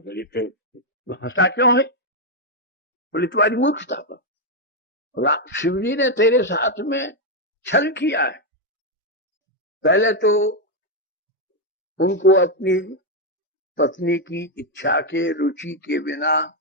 बोली फिर हंसा क्यों है? बोली तुम्हारी मूर्खता पर। शिव जी ने तेरे साथ में छल किया है। पहले तो उनको अपनी पत्नी की इच्छा के, रुचि के बिना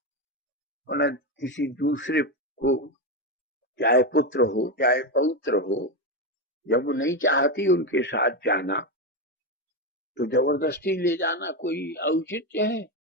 उन्हें किसी दूसरे को, चाहे पुत्र हो चाहे पौत्र हो, जब वो नहीं चाहती उनके साथ जाना तो जबरदस्ती ले जाना कोई औचित्य है?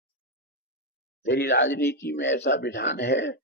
तेरी राजनीति में ऐसा विधान है?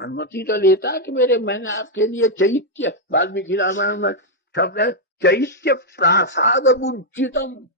अनुमति तो लेता कि मैंने आपके लिए चैत्य, वाल्मीकि रामायण में शब्द है चैत्य प्रासाद उज्जितम,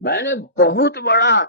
मैंने बहुत बड़ा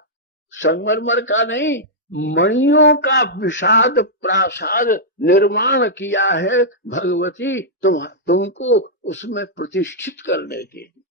संगमरमर का नहीं, मणियों का विषाद प्रासाद निर्माण किया है भगवती तुमको उसमें प्रतिष्ठित करने के लिए।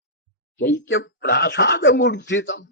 चैत्य प्रासाद मूर्जितम,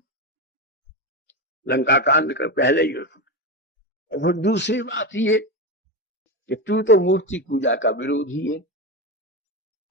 लंका कांड का पहले ही। और दूसरी बात ये कि तू तो मूर्ति पूजा का विरोधी है,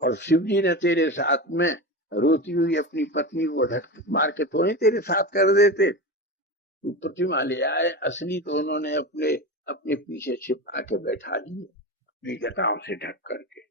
और शिव जी ने तेरे साथ में रोती हुई अपनी पत्नी को ढक मार के थोड़ी तेरे साथ कर देते। तू प्रतिमा ले आए, असली तो उन्होंने अपने अपने पीछे छिपा के बैठा लिए अपनी जटाओं से ढक करके।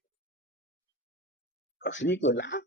असली को ला,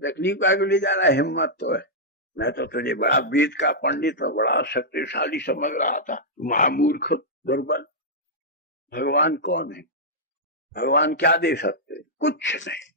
नकली को आगे ले जा रहा है, हिम्मत तो है। मैं तो तुझे बड़ा वेद का पंडित और बड़ा शक्तिशाली समझ रहा था, महामूर्ख दुर्बल। भगवान कौन है? भगवान क्या दे सकते? कुछ नहीं।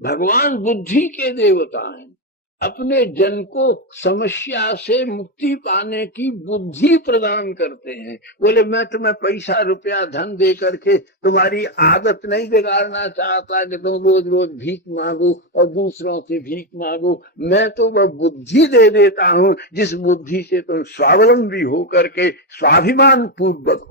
भगवान बुद्धि के देवता हैं, अपने जन को समस्या से मुक्ति पाने की बुद्धि प्रदान करते हैं। बोले मैं तुम्हें पैसा रुपया धन दे करके तुम्हारी आदत नहीं बिगाड़ना चाहता कि तुम रोज रोज भीख मांगो और दूसरों से भीख मांगो। मैं तो वह बुद्धि दे देता हूं जिस बुद्धि से तुम स्वावलंबी हो करके स्वाभिमान पूर्वक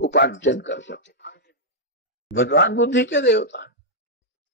उपार्जन कर सकते। भगवान बुद्धि के देवता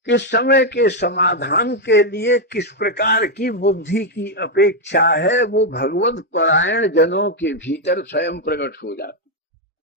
किस समय के समाधान के लिए किस प्रकार की बुद्धि की अपेक्षा है, वो भगवत परायण जनों के भीतर स्वयं प्रकट हो जाती।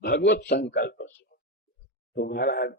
भगवत संकल्प से तुम्हारा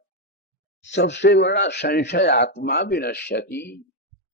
सबसे बड़ा संशय आत्मा विनश्यति।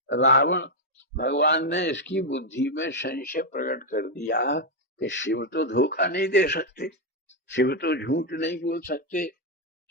रावण, भगवान ने इसकी बुद्धि में संशय प्रकट कर दिया कि शिव तो धोखा नहीं दे सकते, शिव तो झूठ नहीं बोल सकते,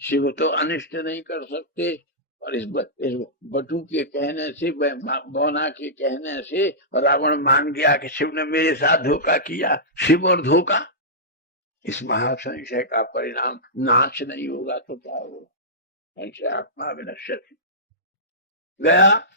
शिव तो अनिष्ट नहीं कर सकते। और इस बटू के कहने से, बौना के कहने से रावण मान गया कि शिव ने मेरे साथ धोखा किया। शिव और धोखा, इस महासंशय का परिणाम नाश नहीं होगा तो क्या होगा? संशय आत्मा विनश्यति। गया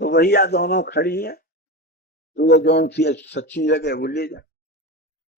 तो भैया दोनों खड़ी है, तो जो सी सच्ची लगे वो ले जा।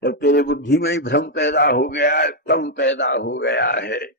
जब तेरे बुद्धि में ही भ्रम पैदा हो गया है, कम पैदा हो गया है,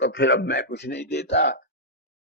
तो फिर अब मैं कुछ नहीं देता।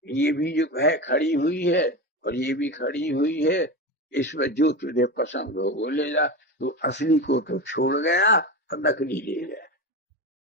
ये भी जो है खड़ी हुई है और ये भी खड़ी हुई है, इसमें जो तुझे पसंद हो वो ले जा। तो असली को तो छोड़ गया और नकली ले गया।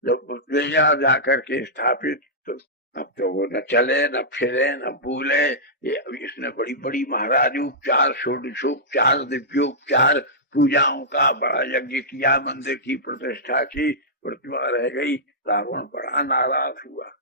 जब ले जा करके स्थापित, तो अब तो वो न चले न फिरे न बोले। ये इसने बड़ी बड़ी महाराज उपचार, षोडशोपचार, दिव्योपचार, पूजाओं का बड़ा यज्ञ किया, मंदिर की प्रतिष्ठा की, प्रतिमा रह गई। रावण बड़ा नाराज हुआ।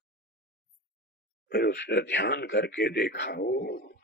फिर उसने ध्यान करके देखा, हो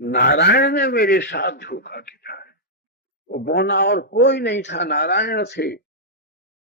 नारायण ने मेरे साथ धोखा किया है। वो बौना और कोई नहीं था, नारायण थे।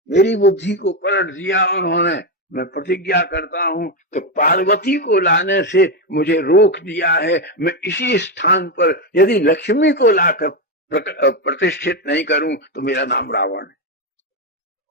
मेरी बुद्धि को पलट दिया उन्होंने। मैं प्रतिज्ञा करता हूं तो पार्वती को लाने से मुझे रोक दिया है। मैं इसी स्थान पर यदि लक्ष्मी को लाकर प्रतिष्ठित नहीं करूं तो मेरा नाम रावण है।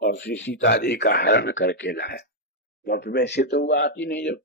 और श्री सीता जी का हरण करके लाया। तो वैसे तो वो आती नहीं, जब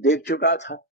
देख चुका था।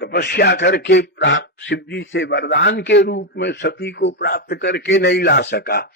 तपस्या करके प्राप्त, शिव जी से वरदान के रूप में सती को प्राप्त करके नहीं ला सका,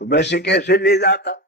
तो वैसे कैसे ले जाता?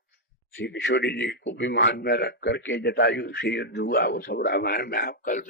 श्री किशोरी जी को विमान में रख करके जटायु से युद्ध हुआ, वो सब रामायण में आप कल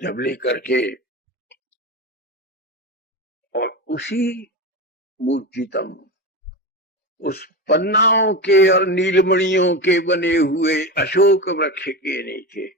जब ले करके, और उसी मूर्जितम, उस पन्नाओं के और नीलमणियों के बने हुए अशोक वृक्ष के नीचे,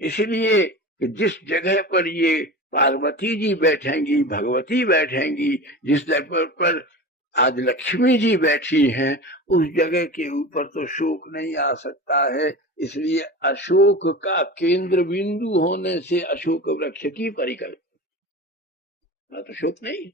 इसलिए कि जिस जगह पर ये पार्वती जी बैठेंगी, भगवती बैठेंगी, जिस जगह पर आज लक्ष्मी जी बैठी हैं, उस जगह के ऊपर तो शोक नहीं आ सकता है। इसलिए अशोक का केंद्र बिंदु होने से अशोक वृक्ष की परिकल्पना, तो शोक नहीं।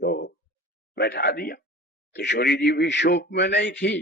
तो बैठा दिया। किशोरी जी भी शोक में नहीं थी,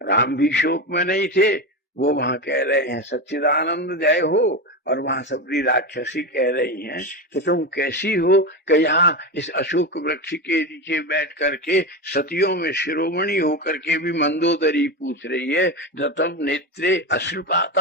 राम भी शोक में नहीं थे। वो वहां कह रहे हैं सच्चिदानंद जय हो, और वहां सबरी राक्षसी कह रही हैं कि तुम कैसी हो कि यहाँ इस अशोक वृक्ष के नीचे बैठ करके सतियों में शिरोमणि होकर के भी मंदोदरी पूछ रही है। दतम नेत्रे अश्रुपात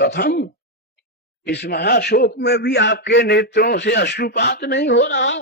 कथम, इस महाशोक में भी आपके नेत्रों से अश्रुपात नहीं हो रहा।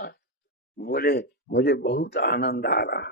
बोले मुझे बहुत आनंद आ रहा।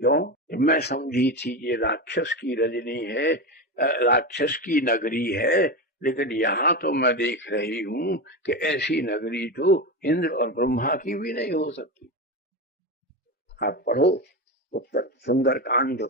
क्यों? मैं समझी थी ये राक्षस की रजनी है, राक्षस की नगरी है, लेकिन यहाँ तो मैं देख रही हूँ कि ऐसी नगरी तो इंद्र और ब्रह्मा की भी नहीं हो सकती। आप पढ़ो उत्तर सुंदर कांड।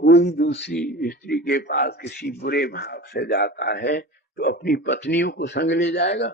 कोई दूसरी स्त्री के पास किसी बुरे भाव से जाता है तो अपनी पत्नियों को संग ले जाएगा।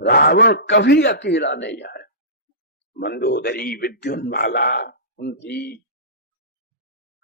रावण कभी अकेला नहीं आया। मंदोदरी, विद्युन्माला, कुंती,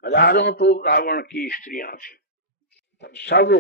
हजारों तो रावण की स्त्रियां थी, सब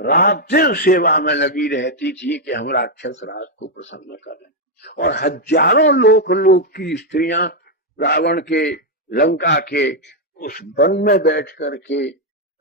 रात दिन सेवा में लगी रहती थी कि हम राक्षस राज को प्रसन्न करें। और हजारों लोक की स्त्रियां रावण के लंका के उस वन में बैठ करके,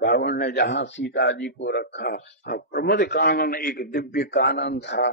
रावण ने जहां सीता जी को रखा, प्रमद कानन एक दिव्य कानन था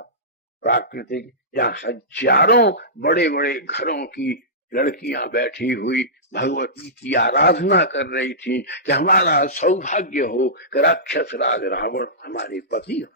प्राकृतिक, जहाँ हजारों बड़े बड़े घरों की लड़कियां बैठी हुई भगवती की आराधना कर रही थी कि हमारा सौभाग्य हो कि राक्षस राज रावण हमारे पति हो।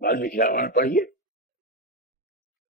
वाल्मीकि रामायण पढ़िए,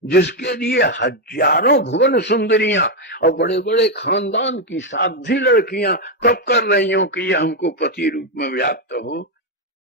जिसके लिए हजारों भुवन सुंदरियां और बड़े बड़े खानदान की साध्वी लड़कियां तब कर रही हो कि ये हमको पति रूप में व्याप्त हो,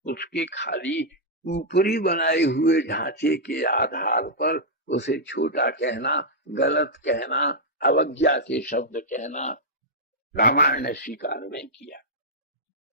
उसके खाली ऊपरी बनाए हुए ढांचे के आधार पर उसे छोटा कहना, गलत कहना, अवज्ञा के शब्द कहना रामायण ने स्वीकार नहीं किया।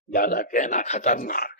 ज्यादा कहना खतरनाक,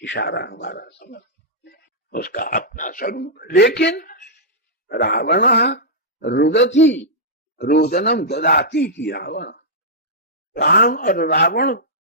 इशारा हमारा समझ, उसका अपना स्वरूप। लेकिन रावण रुदती रोदनम ददाती की रावण, राम और रावण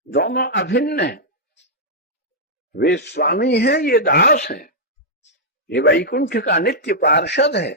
दोनों अभिन्न हैं। वे स्वामी हैं, ये दास हैं। ये वैकुंठ का नित्य पार्षद है।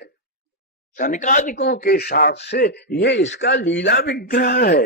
सनकादिकों के साथ से ये इसका लीला विग्रह है।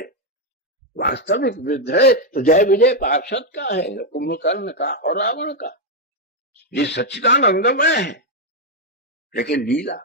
वास्तविक विग्रह तो जय विजय पार्षद का है, कुंभकर्ण का और रावण का। ये सच्चिदानंदमय है, लेकिन लीला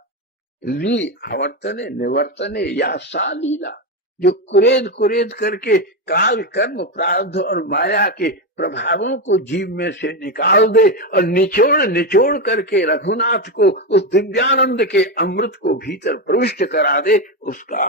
ली आवर्तने निवर्तने या सा लीला, जो कुरेद कुरेद करके काल कर्म प्रारब्ध और माया के प्रभावों को जीव में से निकाल दे और निचोड़ निचोड़ करके रघुनाथ को उस दिव्यानंद के अमृत को भीतर प्रविष्ट करा दे, उसका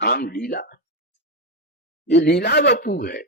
नाम लीला। ये लीला वपु है।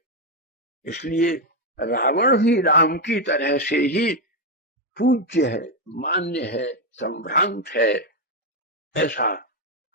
इसलिए रावण भी राम की तरह से ही पूज्य है, मान्य है, संभ्रांत है, ऐसा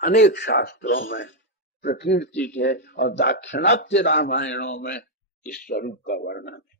अनेक शास्त्रों में प्रकीर्तित है। और दाक्षिणात्य रामायणों में इस स्वरूप का वर्णन है।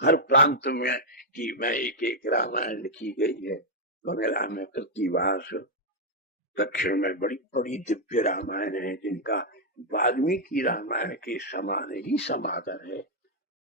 हर प्रांत में की में एक एक रामायण लिखी गई है। बंगला में कृतिवास, दक्षिण में बड़ी बड़ी दिव्य रामायण है जिनका वाल्मीकि रामायण के समान ही समादर है।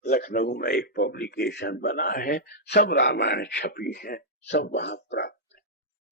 लखनऊ में एक पब्लिकेशन बना है, सब रामायण छपी है, सब वहां प्राप्त है।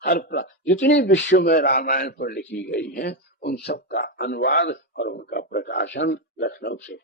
हर जितनी विश्व में रामायण पर लिखी गई है उन सब का अनुवाद और उनका प्रकाशन लखनऊ से।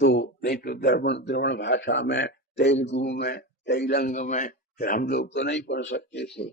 तो नहीं तो द्रवण भाषा में, तेलुगु में, तेलंग में फिर हम लोग तो नहीं पढ़ सकते थे,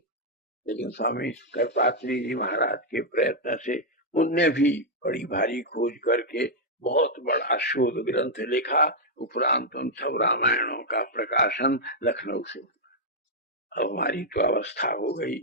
लेकिन स्वामी कर्पात्री जी महाराज के प्रयत्न से उनने भी बड़ी भारी खोज करके बहुत बड़ा शोध ग्रंथ लिखा। उपरांत उन सब रामायणों का प्रकाशन लखनऊ से। अब हमारी तो अवस्था हो गई,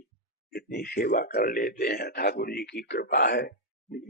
इतनी सेवा कर लेते हैं, ठाकुर जी की कृपा है।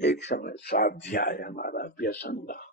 एक समय स्वाध्याय हमारा व्यसन रहा,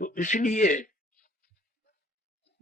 तो इसलिए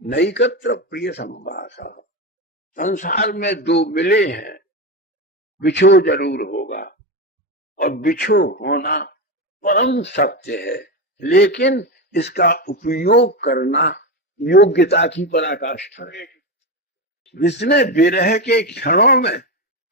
नैकत्र प्रिय संवासा, संसार में दो मिले हैं, बिछो जरूर होगा और बिछो होना परम सत्य है, लेकिन इसका उपयोग करना योग्यता की पराकाष्ठा है। जिसने विरह के क्षणों में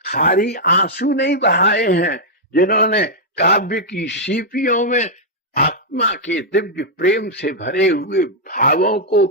खारी आंसू नहीं बहाए हैं, जिन्होंने काव्य की सीपियों में आत्मा के दिव्य प्रेम से भरे हुए भावों को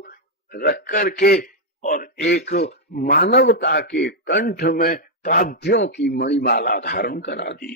रख करके और एक मानवता के कंठ में काव्यों की मणिमाला धारण करा दी।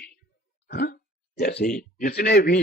हाँ? जैसे जितने भी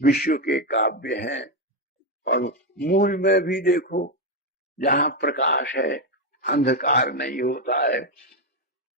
विश्व के काव्य हैं, और मूल में भी देखो, जहाँ प्रकाश है अंधकार नहीं होता है।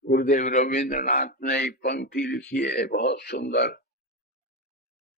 गुरुदेव रविंद्रनाथ ने एक पंक्ति लिखी है बहुत सुंदर,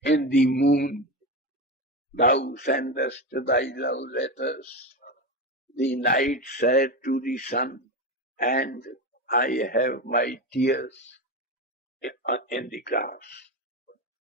इन दी moon thou sendest thy love letters, the night said to the sun, and I have my tears in the grass.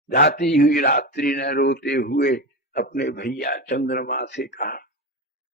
जाती हुई रात्रि ने रोते हुए अपने भैया चंद्रमा से कहा,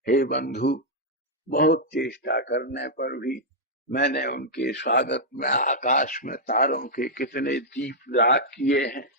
हे बंधु, बहुत चेष्टा करने पर भी मैंने उनके स्वागत में आकाश में तारों के कितने दीप राख किए हैं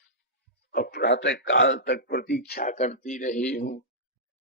और प्रातः काल तक प्रतीक्षा करती रही हूँ,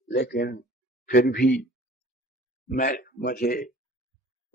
लेकिन फिर भी मुझे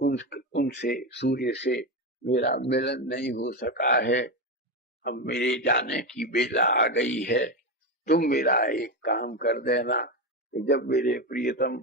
उनसे सूर्य से मेरा मिलन नहीं हो सका है। अब मेरे जाने की बेला आ गई है। तुम मेरा एक काम कर देना कि जब मेरे प्रियतम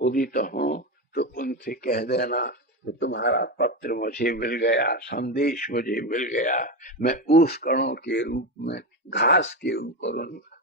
उदित हो तो उनसे कह देना कि तुम्हारा पत्र मुझे मिल गया, संदेश मुझे मिल गया, मैं उस कणों के रूप में घास के ऊपर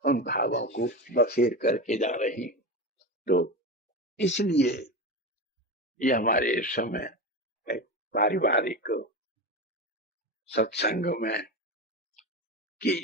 उन भावों को बखेर करके जा रही हूँ। तो इसलिए ये हमारे समय पारिवारिक सत्संग में कि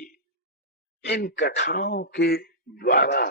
इन कथाओं के द्वारा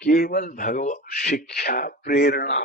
केवल भगवत शिक्षा, प्रेरणा,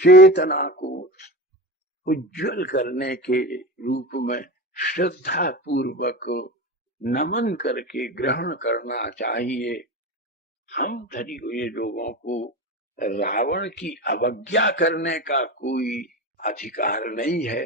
चेतना को उज्जवल करने के रूप में श्रद्धा पूर्वक नमन करके ग्रहण करना चाहिए। हम धरी हुए लोगों को रावण की अवज्ञा करने का कोई अधिकार नहीं है।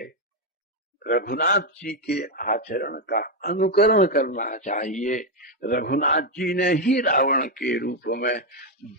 रघुनाथ जी के आचरण का अनुकरण करना चाहिए। रघुनाथ जी ने ही रावण के रूप में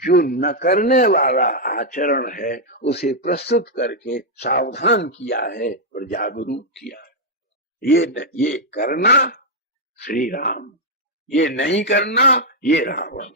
जो न करने वाला आचरण है उसे प्रस्तुत करके सावधान किया है और जागरूक किया है। ये करना श्री राम, ये नहीं करना ये रावण।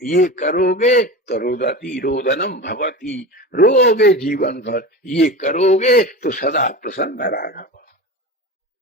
ये करोगे तो रोदती रोदनम भवती, रोगे जीवन भर। ये करोगे तो सदा प्रसन्न राघव,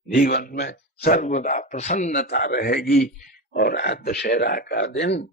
जीवन में सर्वदा प्रसन्नता रहेगी। और आज दशहरा का दिन,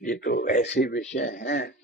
ये तो ऐसे विषय हैं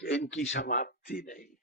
कि इनकी समाप्ति नहीं।